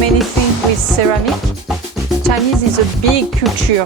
many things with ceramic. Chinese is a big culture.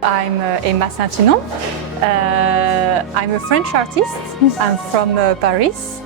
I'm Emma Saint-Chinon. I'm a French artist. I'm from Paris.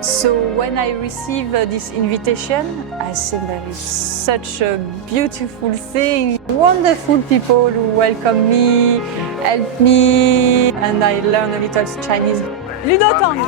So when I received this invitation, I said that it's such a beautiful thing. Wonderful people who welcome me, help me, and I learn a little Chinese. Ludotang.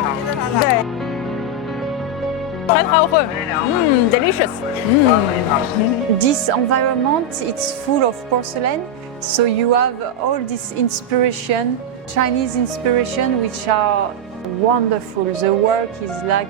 Delicious. This environment, it's full of porcelain, so you have all this inspiration, Chinese inspiration, which are wonderful. The work is like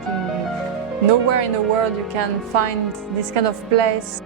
nowhere in the world you can find this kind of place.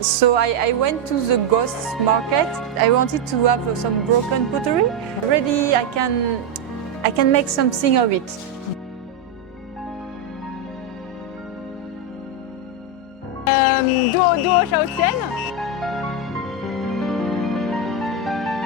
So I went to the ghost market. I wanted to have some broken pottery. Already I can make something of it.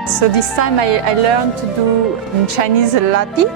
So this time I learned to do in Chinese lapi.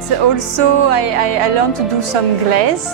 So also I learned to do some glaze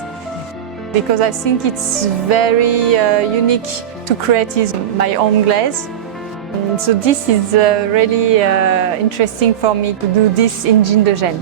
because I think it's very unique to create my own glaze. And so this is really interesting for me to do this in Jiangxi.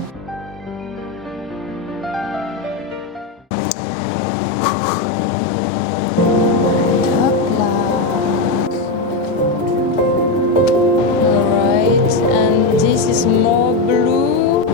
More blue,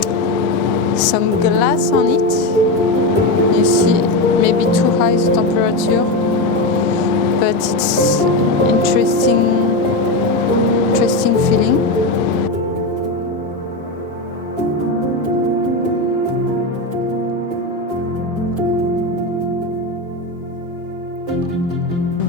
some glass on it. You see, maybe too high the temperature, but it's interesting feeling.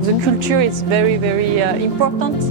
The culture is very, very important.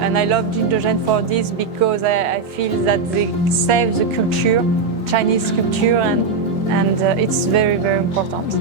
And I love Jiangxi for this because I feel that they save the culture, Chinese culture, and it's very, very important.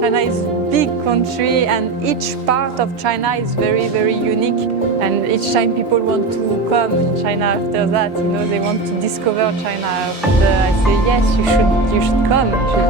China is a big country and each part of China is very, very unique. And each time people want to come in China after that, you know, they want to discover China. And I say, yes, you should come, you should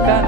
come.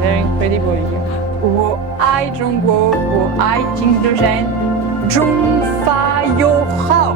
Very incredible here. 我爱中国，我爱金德山，中华友好。